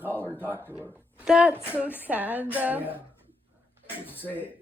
call her and talk to her. That's so sad, though. Yeah.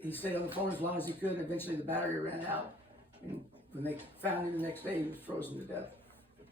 He stayed on the phone as long as he could. Eventually, the battery ran out, and when they found him the next day, he was frozen to death.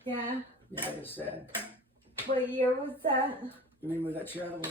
Yeah. Yeah, it's sad. What year was that? You mean with that Chevrolet?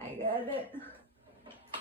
I got it.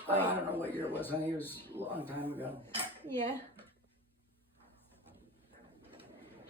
I don't know what year it was, honey. It was a long time ago. Yeah.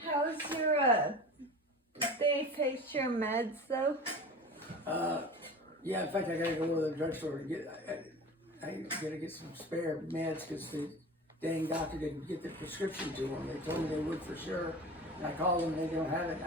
How's your they fix your meds though? Yeah, in fact, I gotta go to the drugstore and I gotta get some spare meds because the dang doctor didn't get the prescription to them. They told me they would for sure. And I called them and they don't have it.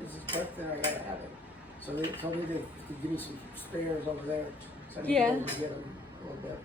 This is birthday, I gotta have it. So they told me they could give me some spares over there. So I need to go and get them a little bit.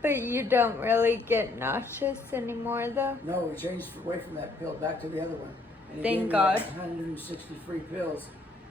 But you don't really get nauseous anymore though? No, we changed away from that pill back to the other one. And he Thank gave me God. like 160 free pills.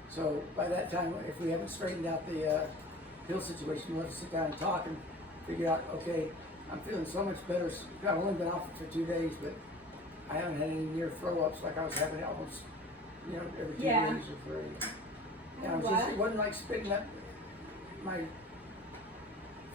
So by that time, if we haven't straightened out the pill situation, we'll have to sit down and talk and figure out, okay, I'm feeling so much better. I've only been off it for 2 days, but I haven't had any near throw-ups like I was having almost, every 2 days or 3. Yeah, it wasn't like spitting up my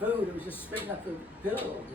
food, it was just spitting up the pills,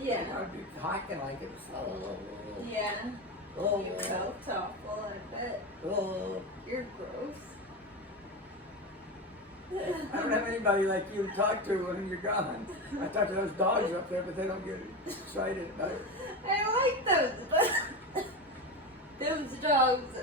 Yeah. I'd be hacking like it. Yeah. Oh, You felt awful, I bet. oh. You're gross. I don't have anybody like you to talk to when you're gone. I talk to those dogs up there, but they don't get excited about it. I like those dogs.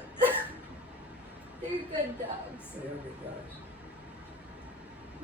They're good dogs. They don't get dogs.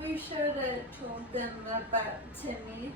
We should have told them about Timmy.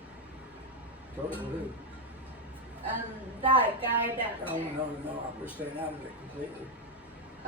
Told them who? That guy down there. Oh, no, we're staying out of it completely.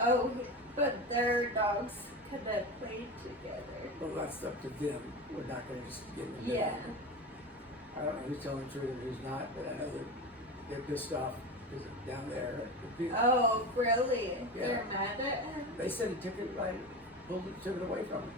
Oh, but their dogs could have played together. Well, that's up to them. We're not going to just get them. Yeah. I don't know who's telling the truth and who's not, but I know they're pissed off because down there. Oh, really? Yeah. They're mad at him? They said he took it took it away from him.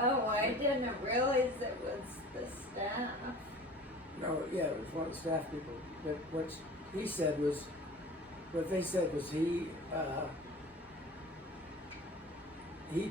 Oh, I didn't realize it was the staff. No, yeah, it was one of the staff people. But what they said was he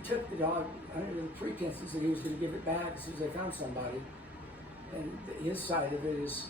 took the dog under the pretense that he was going to give it back as soon as they found somebody. And his side of it is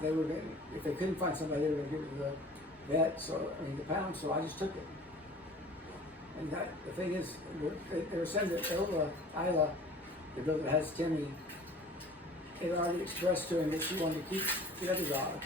they were going to, if they couldn't find somebody, they were going to give it to the vet, the pound, so I just took it. And the thing is, they were saying that Isla, the girl that has Timmy, had already expressed to him that she wanted to keep the other dog.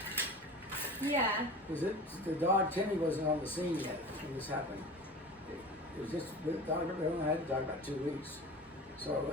Yeah. Because the dog, Timmy, wasn't on the scene yet when this happened. It was just, the dog, we only had the dog about 2 weeks. So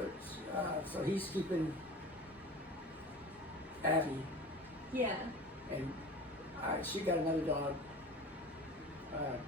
so he's keeping Abby, Yeah. and she got another dog,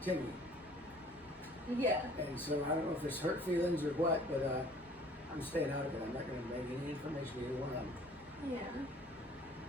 Timmy. Yeah. And so I don't know if it's hurt feelings or what, but I'm staying out of it. I'm not going to make any information to either one of them. Yeah.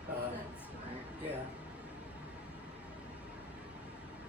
That's smart. Yeah.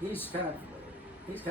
He's kind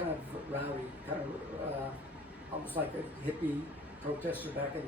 of rowdy, kind of almost like a hippie protester back in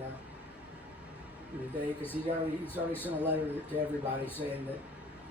the day, because he's already sent a letter to everybody saying that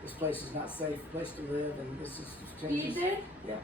this place is not a safe place to live, and this is changes. He did? Yeah.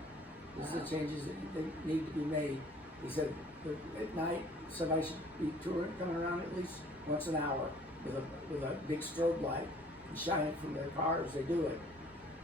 These are the changes that need to be made. He said that at night somebody should be coming around at least once an hour with a big strobe light and shine it from their car as they do it.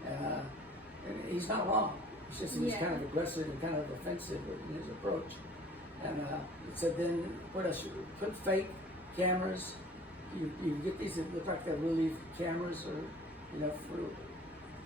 And he's not wrong. It's just that he's kind of aggressive and kind of offensive in his approach. And it said then what else? Put fake cameras. You get these that look like they're really cameras or for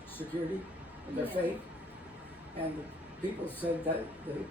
security, and they're fake. And the people said that the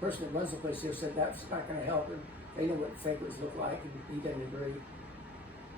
person that runs the place here said that's not going to help, and they know what fake ones look like, and he doesn't agree.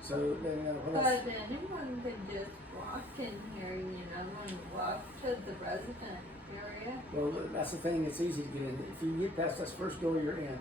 So then, But anyone could just walk in here, and walk to the resident area. Well, that's the thing. It's easy to get in. If you get past this first door, you're in.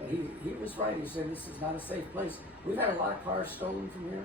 And he was right. He said this is not a safe place. We've had a lot of cars stolen from here.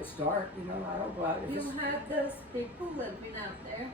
It's dark. I don't go out. You have those people living out there.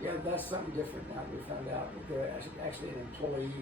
Yeah, that's something different now. We found out that they're actually an employee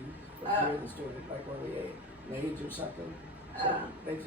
that's doing it, like one of the maids or something. So they'd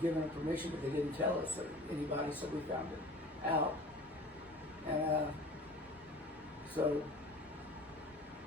given them permission, but they didn't tell us anybody, so we found it out. And so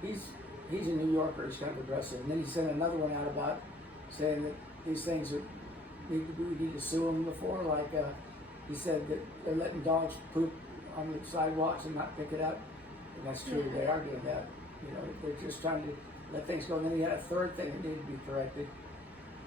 he's a New Yorker. He's kind of aggressive. And then he sent another one out about saying that these things that we need to sue them before. Like he said that they're letting dogs poop on the sidewalks and not pick it up, and that's true. Yeah. They are doing that. You know, they're just trying to let things go. And then he had a third thing that needed to be corrected.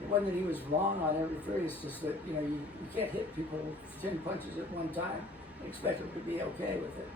It wasn't that he was wrong on every three. It's just that you can't hit people with 10 punches at one time and expect them to be okay with it.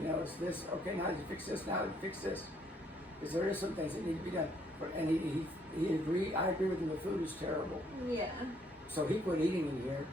You know, it's this, okay, now you fix this, now you fix this. Because there is some things that need to be done. And he agreed, I agree with him, the food is terrible. Yeah. So he quit eating in here,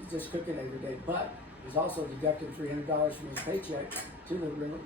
he's just cooking every day. But he's also deducting $300 from his paycheck to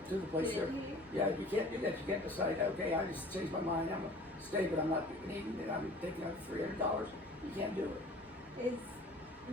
the place there. Did he? Yeah, you can't do that. You can't decide, okay, I just changed my mind, I'm gonna stay, but I'm not eating it, I'm taking out $300. You can't do it. Is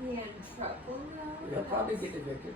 he in trouble now? He'll probably get evicted.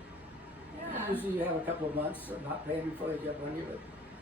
Yeah. Usually you have a couple of months of not paying before they jump on you,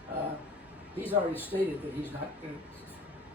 but he's already stated that he's not going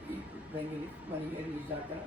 to bring any money in. He's not going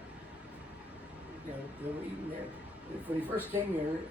to, go eating there. When he first came here,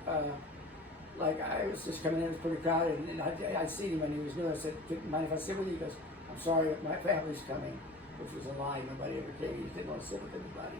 like I was just coming in, it was pretty crowded, and I seen him and he was new. I said, "Mind if I sit with you?" He goes, "I'm sorry, my family's coming," which was a lie. Nobody ever came. He didn't want to sit with anybody.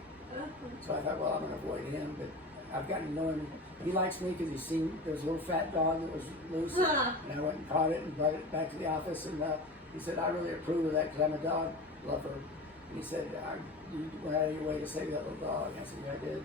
So I thought, well, I'm going to avoid him, but I've gotten to know him. He likes me because he's seen there was a little fat dog that was loose, and I went and caught it and brought it back to the office. And he said, "I really approve of that because I'm a dog lover." And he said, "You went out of your way to save that little dog." And I said, "Yeah, I did."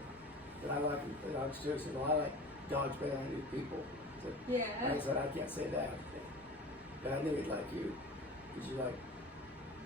But I like the dogs too. He said, "Well, I like dogs better than I do people." Yeah. And I said, "I can't say that, but I knew he'd like you because you like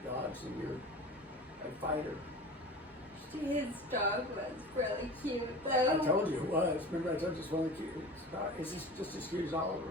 dogs and you're a fighter." His dog was really cute I though. told you it was. Remember I told you it's one of the cutest. It's just as cute as Oliver.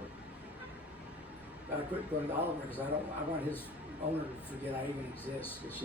But I quit going to Oliver because I want his owner to forget I even exist. Because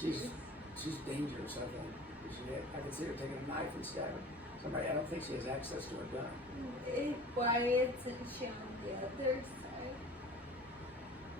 she's dangerous, I think. I can see her taking a knife and stabbing somebody. I don't think she has access to a gun. Why isn't she on the other side?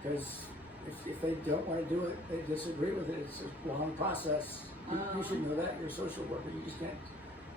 Because if they don't want to do it, they disagree with it. It's a long process. You should know that. You're a social worker. You just can't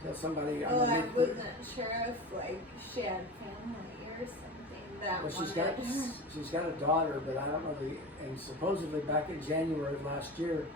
tell somebody. I wasn't sure if like she had family or something that Well, she's got a daughter, but I don't know and supposedly back in January of last year,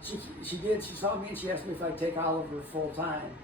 she did. She saw me and she asked me if I'd take Oliver full time.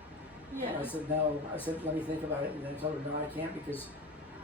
Yeah. And I said no. I said let me think about it, and then I told her no, I can't because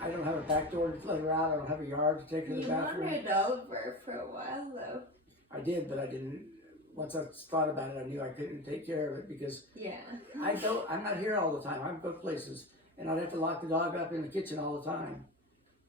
I don't have a back door to let her out. I don't have a yard to take her to the bathroom. You wanted Oliver for a while though. I did, but I didn't. Once I thought about it, I knew I couldn't take care of it because I'm not here all the time. I go places, and I'd have to lock the dog up in the kitchen all the time,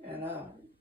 and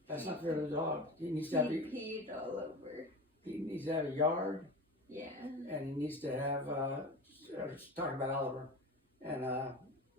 that's not fair to the dog. He needs to have peed all over. He needs to have a yard. Yeah. And he needs to have. Talking about Oliver, and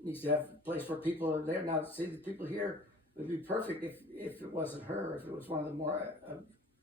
needs to have a place where people are there. Now, see, the people here would be perfect if it wasn't her. If it was one of the more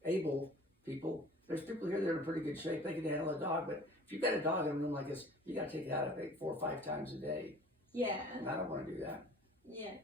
able people. There's people here that are in pretty good shape. They can handle a dog, but if you've got a dog in a room like this, you got to take it out, I think, 4 or 5 times a day. Yeah. And I don't want to do that. Yeah.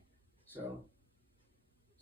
So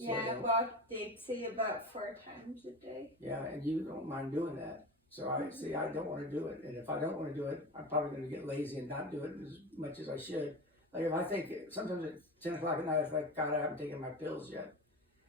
I walk Dixie about 4 times a day. Yeah, and you don't mind doing that. So I don't want to do it. And if I don't want to do it, I'm probably going to get lazy and not do it as much as I should. Like if I think, sometimes at 10 o'clock at night, it's like, God, I haven't taken my pills yet.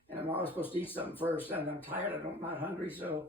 And I'm always supposed to eat something first, and I'm tired, I'm not hungry, so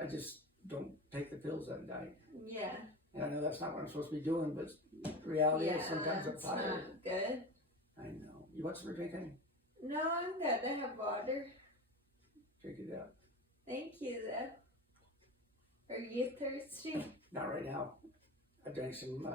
I just don't take the pills that night. Yeah. And I know that's not what I'm supposed to be doing, but the reality is sometimes I'm tired. Not good. I know. You want some to drink, honey? No, I'm good. I have water. Drink it up. Thank you, though. Are you thirsty? Not right now. I drank some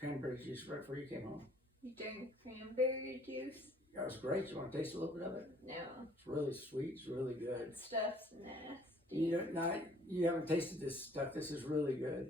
cranberry juice right before you came home. You drink cranberry juice? That was great. You want to taste a little bit of it? No. It's really sweet. It's really good. That stuff's nasty. You haven't tasted this stuff. This is really good.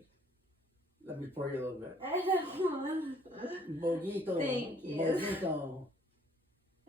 Let me pour you a little bit. I don't want Mojito. Thank you. Mojito.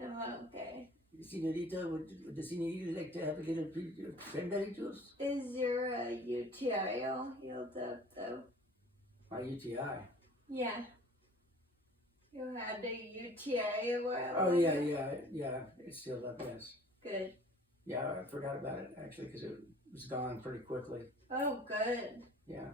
I'm okay. Senorita, would the senorita like to have a little cranberry juice? Is your UTI all healed up, though? My UTI. Yeah. You had a UTI a while Oh, ago? yeah. It's healed up, yes. Good. Yeah, I forgot about it, actually, because it was gone pretty quickly. Oh, good. Yeah.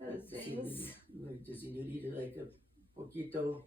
Those things. Does he need like a poquito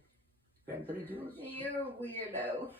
cranberry juice? You're a weirdo.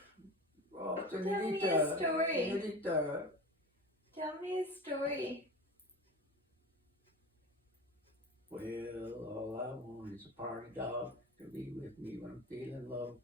Oh, Tell me a story. Senorita. Tell me a story. Well, all I want is a party dog to be with me when I'm feeling low.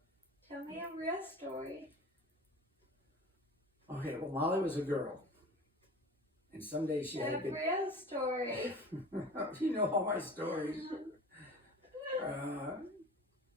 Tell me a real story. Okay, well, Molly was a girl. And someday she had A a good... real story. You know all my stories.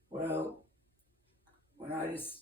Well, when I just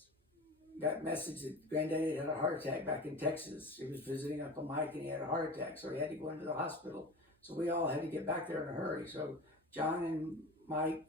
got message that Granddaddy had a heart attack back in Texas. He was visiting Uncle Mike and he had a heart attack, so he had to go into the hospital. So we all had to get back there in a hurry. So John and Mike,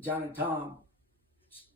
John and Tom,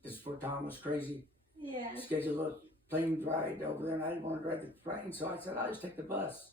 this poor Tom was crazy, Yeah. scheduled a plane ride over there, and I didn't want to drive the plane, so I said, I'll just take the bus.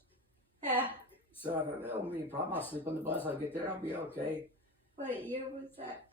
Yeah. So I thought, that won't be a problem. I'll sleep on the bus. I'll get there. I'll be okay. What year was that?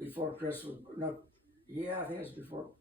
Before Chris was, no, yeah, I think it was before,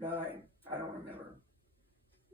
no, I don't remember.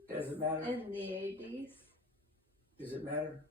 Does it matter? In the 80s? Does it matter?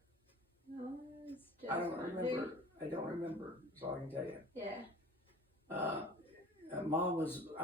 No, it's just I don't remember. I don't remember. That's all I can tell you. Yeah. I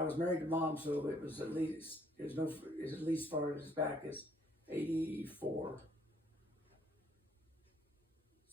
was married to Mom, so it was at least, it was at least far as back as 84.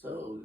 So,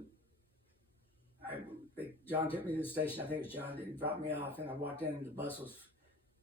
John took me to the station. I think it was John didn't drop me off, and I walked in, and the bus was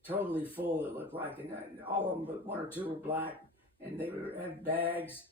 totally full. It looked like, and all of them, but one or two were black, and they had bags,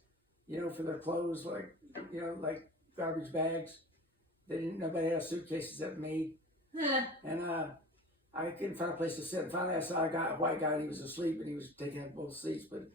for their clothes, like garbage bags. Nobody had suitcases except me, and I couldn't find a place to sit. And finally, I saw a white guy, and he was asleep, and he was taking up both seats. But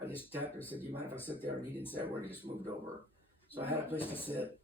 I just tapped him and said, "Do you mind if I sit there?" And he didn't say a word. He just moved over. So I had a place to sit.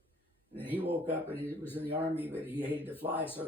And then he woke up, and he was in the Army, but he hated to fly, so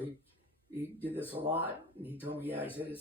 he did this a lot. And he told me, yeah, he said, the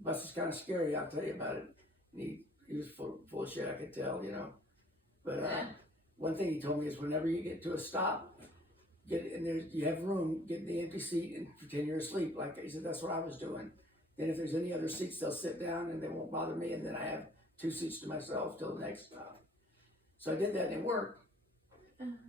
bus is kind of scary, I'll tell you about it. And he was full of shit, I could tell, But one thing he told me is whenever you get to a stop, get in there, you have room, get in the empty seat and pretend you're asleep. Like he said, that's what I was doing. Then if there's any other seats, they'll sit down and they won't bother me. And then I have 2 seats to myself till the next stop. So I did that and it worked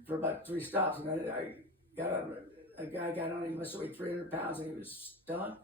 for about 3 stops. And I got on, a guy got on, he must have weighed 300 pounds and he was stunk,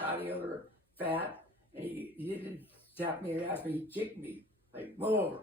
body odor, fat. And he didn't tap me or ask me, he kicked me, like, move over.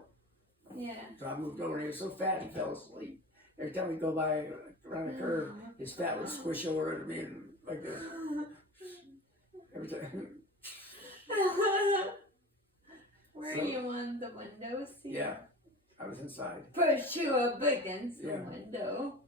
Yeah. So I moved over and he was so fat he fell asleep. Every time we go by around a curve, his fat would squish over to me and like this. Every time. Were So- you on the window seat? Yeah, I was inside. Push you up against the Yeah. window.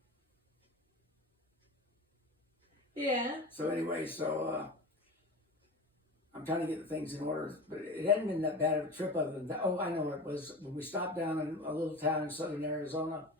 Yeah. So anyway, I'm trying to get the things in order, but it hadn't been that bad of a trip other than that. Oh, I know what it was. When we stopped down in a little town in southern Arizona,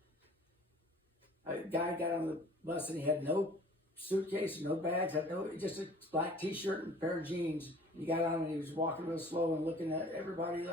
a guy got on the bus and he had no suitcase, no bags, just a black t-shirt and a pair of jeans. He got on and he was walking real slow and looking at everybody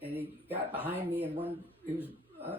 and he got behind me and he was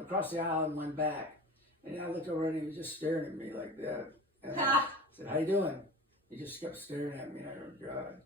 across the aisle and one back. And I looked over and he was just staring at me like that. And I said, "How you doing?" He just kept staring at me, and I go, "God."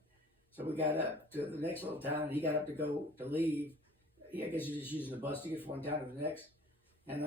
So we got up to the next little town, and he got up to leave. I guess he was just using the bus to get from one town to the next. And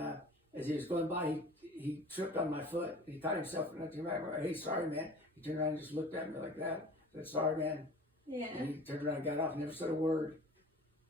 as he was going by, he tripped on my foot. He caught himself, and I turned around, "Hey, sorry, man." He turned around and just looked at me like that. I said, "Sorry, man." Yeah. And he turned around and got off, and never said a word.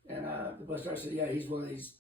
And the bus driver said, "Yeah, he's one of these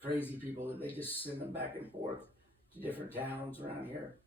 crazy people that they just send them back and forth to different towns around here."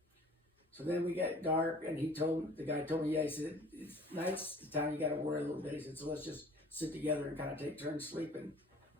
So then we got dark, and the guy told me, yeah, he said, "It's night's the time you got to worry a little bit." He said, "So let's just sit together and kind of take turns sleeping."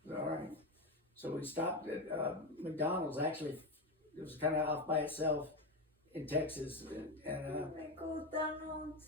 I said, "All right." So we stopped at McDonald's. Actually, it was kind of off by itself in Texas, and McDonald's.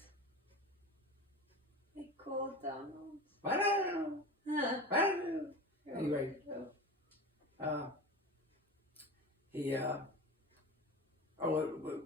McDonald's. I don't know. Huh. I don't know. Anyway,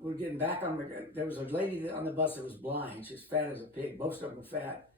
we're getting back on there was a lady on the bus that was blind. She was fat as a pig. Most of them were fat.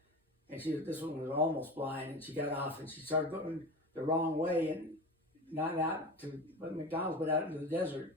And this one was almost blind, and she got off and she started going the wrong way and not out to McDonald's, but out into the desert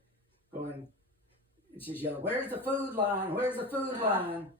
going, and she's yelling, "Where's the food line? Where's the food line?"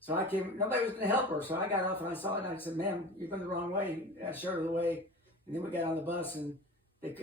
So nobody was going to help her. So I got off and I saw it and I said, "Ma'am, you're going the wrong way." And I showed her the way. And then we got on the bus and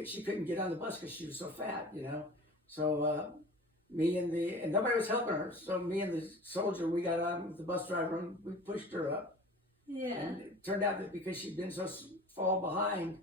she couldn't get on the bus because she was so fat, So and nobody was helping her. So me and the soldier, we got on with the bus driver and we pushed her up. Yeah. And it turned out that because she'd been so far behind,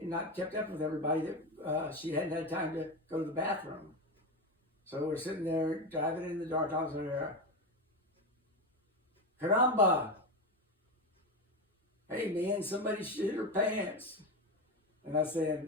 and not kept up with everybody that she hadn't had time to go to the bathroom. So we're sitting there driving in the dark. I was there, caramba! Hey man, somebody shit her pants. And I said,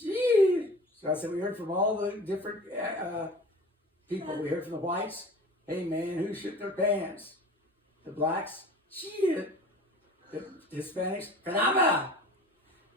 gee. So I said, we heard from all the different people. We heard from the whites, hey man, who shit their pants? The blacks, shit. The Hispanics, caramba!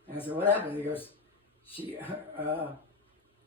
And I said, what happened? He goes, she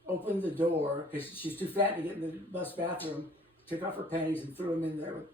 opened the door because she's too fat to get in the bus bathroom, took off her panties and threw them in there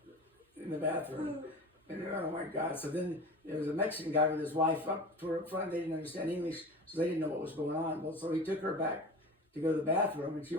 in the bathroom. And oh my God. So then there was a Mexican guy with his wife up to her front. They didn't understand English, so they didn't know what was going on. Well, so he took her back to go to the bathroom, and she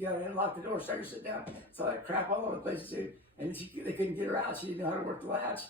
got in, locked the door, started to sit down. Saw that crap all over the place. And they couldn't get her out. She didn't know how to work the latch.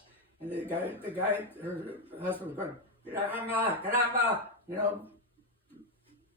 And the guy, her husband was going, caramba, you know,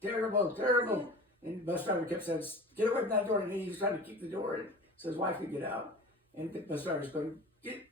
terrible, terrible. And the bus driver kept saying, get away from that door. And he was trying to keep the door in so his wife could get out. And the bus driver was going, get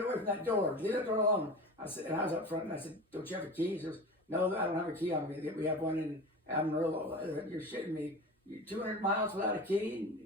away from that door. Leave that door alone. I said, and I was up front, and I said, don't you have a key? He says, no, I don't have a key on me. We have one in Amarillo. You're shitting me. You're 200 miles without a key?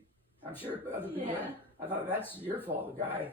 I'm sure other people had. I thought, that's your fault, the guy.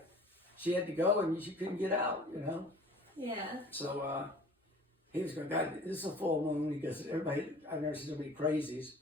She had to go, and she couldn't get out, you know? Yeah. So he was going, God, this is a full moon. He goes, everybody, I've never seen so many crazies.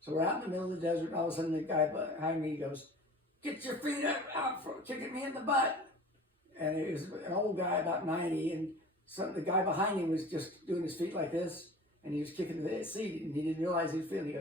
So we're out in the middle of the desert, and all of a sudden the guy behind me goes, get your feet out for kicking me in the butt. And it was an old guy, about 90, and the guy behind him was just doing his feet like this, and he was kicking the seat, and he didn't realize he was feeling.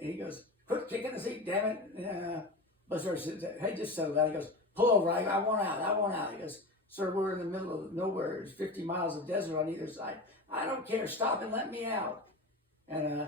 He goes, quit kicking the seat, damn it. Bus driver says, hey, just settle down. He goes, pull over, I want out. He goes, sir, we're in the middle of nowhere. There's 50 miles of desert on either side. I don't care, stop and let me out. And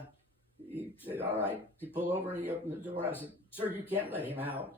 he said, all right. He pulled over and he opened the door. I said, sir, you can't let him out.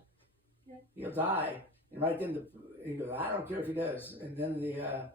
He'll die. And right then he goes, I don't care if he does. And then the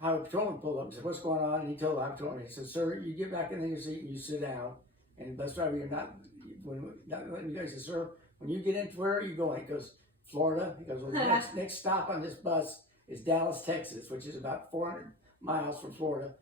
highway patrolman pulled up and said, what's going on? And he told the highway patrolman, he said, sir, you get back in your seat and you sit down. And the bus driver, you're not letting you go. He said, sir, when you get into, where are you going? He goes, Florida. He goes, well, the next stop on this bus is Dallas, Texas, which is about 400 miles from Florida.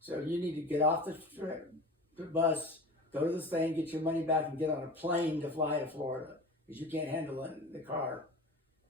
So you need to get off the bus, go to this thing, get your money back, and get on a plane to fly to Florida, because you can't handle it in the car.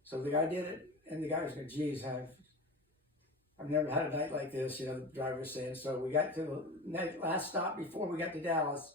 So the guy did it, and the guy was going, geez, I've never had a night like this, you know, the driver was saying. So we got to the last stop before we got to Dallas,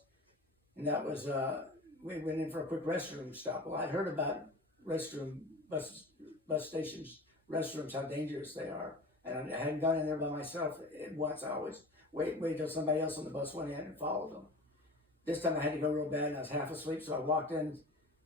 and that was, we went in for a quick restroom stop. Well, I'd heard about bus stations, restrooms, how dangerous they are. And I hadn't gone in there by myself once. I always wait till somebody else on the bus went in and followed them. This time I had to go real bad, and I was half asleep, so I walked in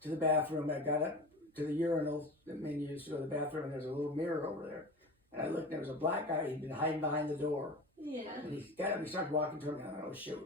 to the bathroom. I got up to the urinals that men use to go to the bathroom, and there's a little mirror over there. And I looked, and there was a black guy. He'd been hiding behind the door. Yeah. And he got up and he started walking toward me. I thought, oh, shoot.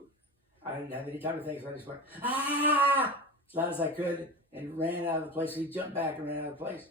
I didn't have any time to think, so I just went, ah, as loud as I could, and ran out of the place. He jumped back and ran out of the place.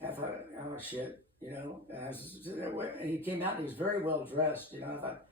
And I thought, oh, shit, you know. And he came out, and he was very well dressed, you know. I thought,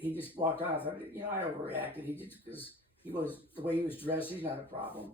he just walked on. I thought, you know, I overreacted. Because the way he was dressed, he's not a problem.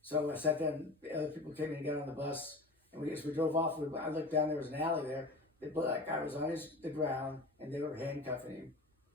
So I sat there, and other people came in and got on the bus, and we drove off. I looked down, there was an alley there. The black guy was on the ground, and they were handcuffing him.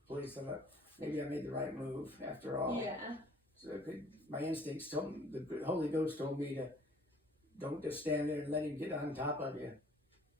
Police thought, maybe I made the right move after all. Yeah. So my instincts told me, the Holy Ghost told me to don't just stand there and let him get on top of you.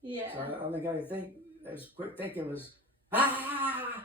Yeah. So I only got to think, as quick thinking was, ah!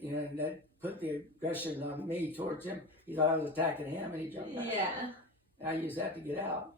You know, and that put the aggression on me towards him. He thought I was attacking him, and he jumped back. Yeah. And I used that to get out.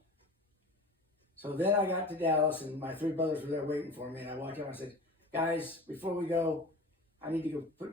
So then I got to Dallas, and my three brothers were there waiting for me, and I walked up and I said, guys, before we go, I need to go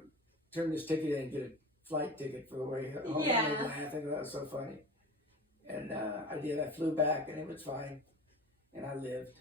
turn this ticket in and get a flight ticket for the way home. Yeah. And they laughed. I thought that was so funny. And I did. I flew back, and it was fine. And I lived.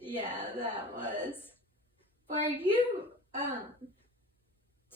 Yeah, that was. Where you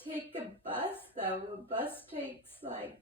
take a bus, though, a bus takes like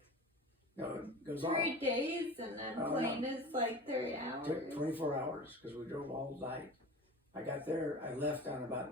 No, it goes 3 days, and then plane is like 3 hours. It took 24 hours because we drove all night. I got there, I left on about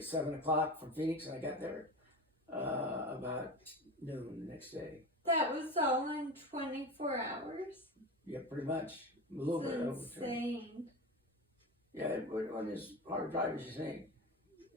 7 o'clock from Phoenix, and I got there about noon the next day. That was all in 24 hours? Yeah, pretty much. A little bit over. Insane. Yeah, it wasn't as hard to drive as you think.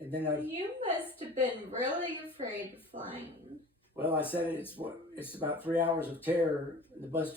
And then You must have been really afraid of flying. well, I said it's about 3 hours of terror. The bus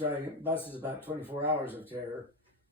is about 24 hours of terror.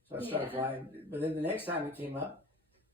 So I started Yeah. flying. But then the next time it came up,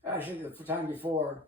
actually the time before,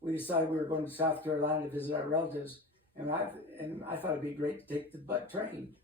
we decided we were going to South Carolina to visit our relatives, and I thought it'd be great to take the train.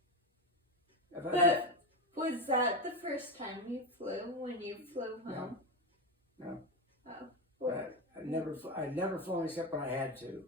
I thought it'd But was that the first time you flew when you flew home? No. Oh. But I'd never flown except when I had to.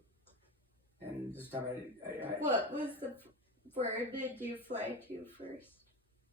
And this time What was where did you fly to first?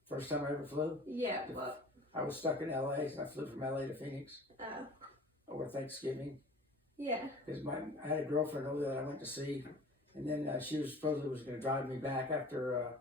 first time I ever flew, Yeah, what? I was stuck in LA, and I flew from LA to Phoenix Oh, over Thanksgiving. yeah. Because I had a girlfriend over there that I went to see, and then she was supposedly going to drive me back after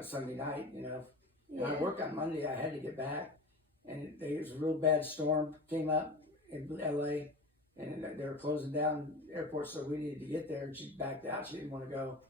Sunday night, you know. And I Yeah. worked on Monday. I had to get back, and there was a real bad storm came up in LA, and they were closing down the airport, so we needed to get there. And she backed out; she didn't want to go,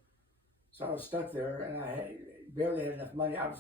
so I was stuck there, and I barely had enough money. I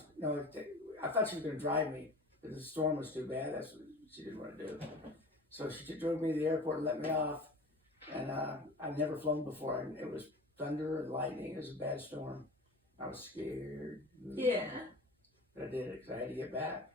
thought she was going to drive me, but the storm was too bad. That's what she didn't want to do. So she drove me to the airport and let me off, and I'd never flown before, and it was thunder and lightning. It was a bad storm. I was scared. Yeah. But I did it because I had to get back.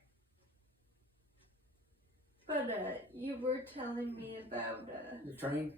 But you were telling me about The train?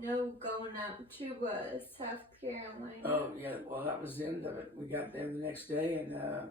going out to South Carolina. Oh, yeah. Well, that was the end of it. We got there the next day, and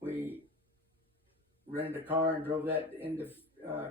we rented a car and drove that into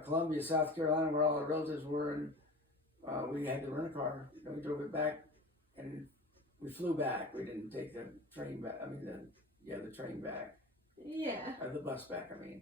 Columbia, South Carolina, where all our relatives were, and we had to rent a car. And we drove it back, and we flew back. We didn't take the train back. I mean, the train back. Yeah. Or the bus back, I mean.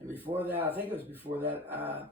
And before that, I think it was before that,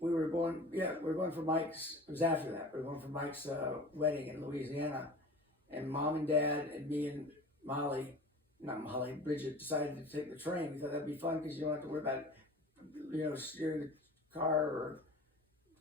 we were going for Mike's, it was after that, we were going for Mike's wedding in Louisiana. And Mom and Dad and me and Bridget decided to take the train. We thought that'd be fun because you don't have to worry about, steering the car or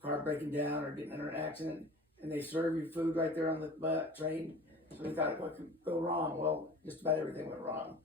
car breaking down or getting in an accident. And they serve you food right there on the train. So we thought, what could go wrong? Well, just about everything went wrong.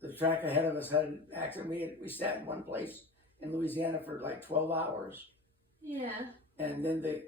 The track ahead of us had an accident. We sat in one place in Louisiana for like 12 hours. Yeah. And then the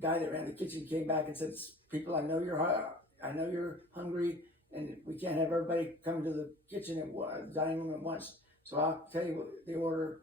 guy that ran the kitchen came back and said, "People, I know you're hungry, and we can't have everybody come to the kitchen and dining room at once. So I'll tell you what the order."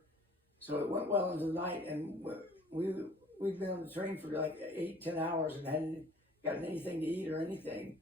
So it went well into the night, and we'd been on the train for like 8-10 hours and hadn't gotten anything to eat or anything.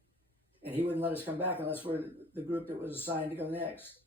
And he wouldn't let us come back unless we're the group that was assigned to go next.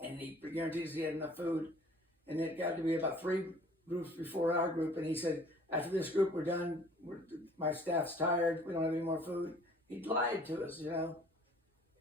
And he guaranteed us he had enough food. And it got to be about 3 groups before our group. And he said, "After this group, we're done. My staff's tired. We don't have any more food." He lied to us, you know.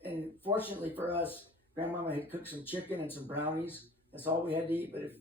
And fortunately for us, Grandmama had cooked some chicken and some brownies. That's all we had to eat. But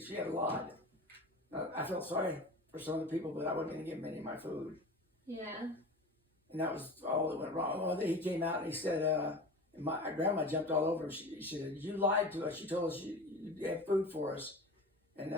she had a lot. I felt sorry for some of the people, but I wasn't going to give them any of my food. Yeah. And that was all that went wrong. Well, he came out and he said, my grandma jumped all over him. She said, "You lied to us. She told us you had food for us." And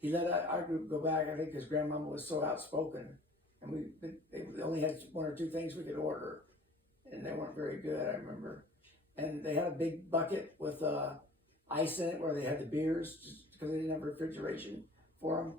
he let our group go back, I think, because Grandmama was so outspoken. And they only had 1 or 2 things we could order. And they weren't very good, I remember. And they had a big bucket with ice in it where they had the beers, just because they didn't have refrigeration for them.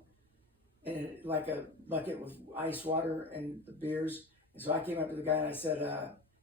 And like a bucket with ice water and the beers. And so I came up to the guy and I said,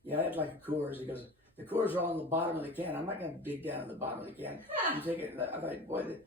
"Yeah, I'd like a Coors." He goes, "The Coors are all in the bottom of the can. I'm not going to dig down in the bottom of the can. You take it." I'm like, "Boy, can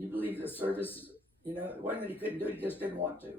you believe the service?" You know, it wasn't that he couldn't do it, he just didn't want to.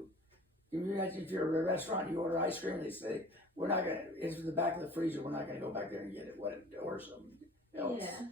Can you imagine if you're at a restaurant and you order ice cream and they say, "We're not going to, it's in the back of the freezer, we're not going to go back there and get it," or something else. Yeah.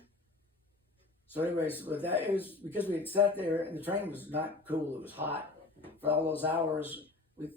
So anyways, but it was because we had sat there and the train was not cool, it was hot. For all those hours, we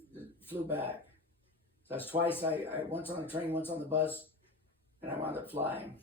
flew back. So that's twice, I once on the train, once on the bus, and I wound up flying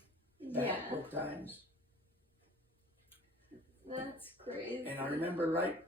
back both times. That's crazy. And I remember right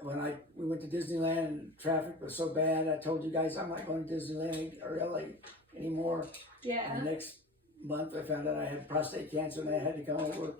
when we went to Disneyland and traffic was so bad, I told you guys I'm not going to Disneyland or LA anymore. Yeah. And the next month I found out I had prostate cancer and I had to come over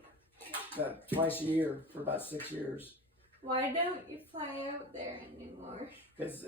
about twice a year for about 6 years. Why don't you fly out there anymore? Because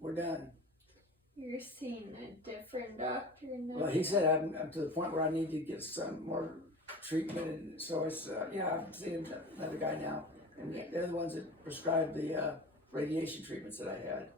we're done. You're seeing a different doctor now. Well, he said I'm to the point where I need to get some more treatment, and so it's, yeah, I'm seeing another guy now. And they're the ones that prescribed the radiation treatments that I had.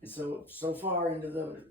And so far into the,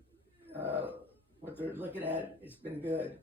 what they're looking at, it's been good.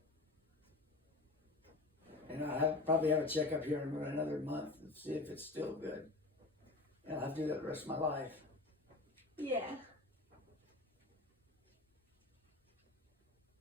And I'll probably have a checkup here in another month and see if it's still good. And I'll have to do that the rest of my life. Yeah.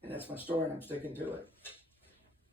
And that's my story, and I'm sticking to it.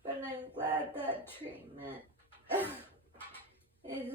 But I'm glad that treatment is,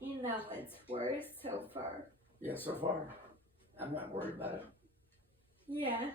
you know, it's worse so far. Yeah, so far, I'm not worried about it. Yeah.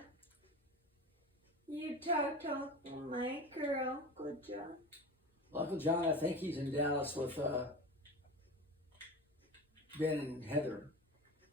You talked to Uncle Mike or Uncle John? Uncle John, I think he's in Dallas with Ben and Heather.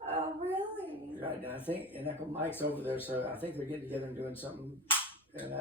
Oh, really? Right now, I think, and Uncle Mike's over there, so I think they're getting together and doing something. And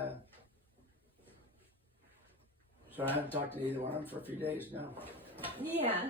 so I haven't talked to either one of them for a few days now. Yeah.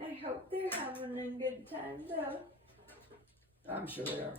I hope they're having a good time, though. I'm sure they are.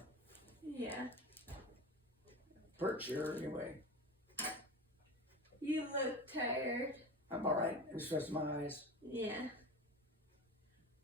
Yeah. Pert sure, anyway. You look tired. I'm all right. I'm just resting my eyes. Yeah.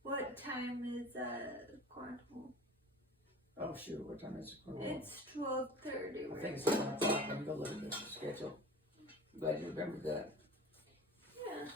What time is cornhole? Oh shoot, what time is it? It's 12:30. I think it's 11 o'clock. Let me go look at the schedule. I'm glad you remembered that. Yeah.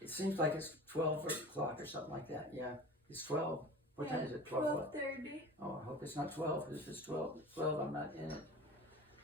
It seems like it's 12 o'clock or something like that. Yeah, it's 12. What time is it? 12 what? 12:30. Oh, I hope it's not 12, because if it's 12, I'm not in it.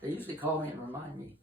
They usually call me and remind me.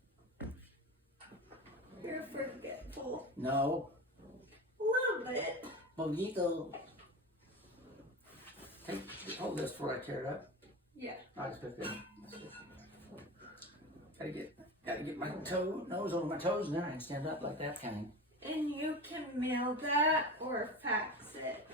You're forgetful. No. A little bit. Bonito. Hey, hold this before I tear it up. Yeah. I just put this. Gotta get my nose over my toes, and then I can stand up like that kind. And you can mail that or fax it.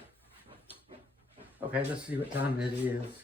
Okay, let's see what time it is.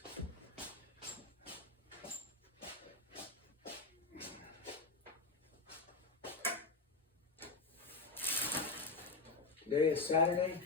Today is Saturday.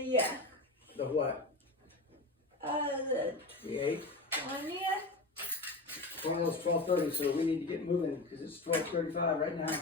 Yeah. The what? The The 8th. 20th? Well, it's 12:30, so we need to get moving because it's 12:35 right now.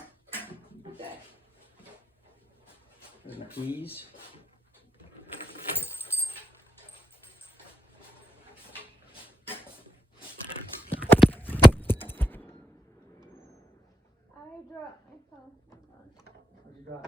Okay. There's my keys. I dropped my phone. What'd you drop?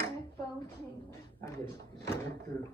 My phone came. I get it. Just go right through.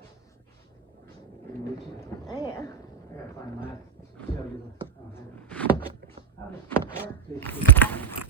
Yeah. I gotta find my. Tell you. How does the park take this?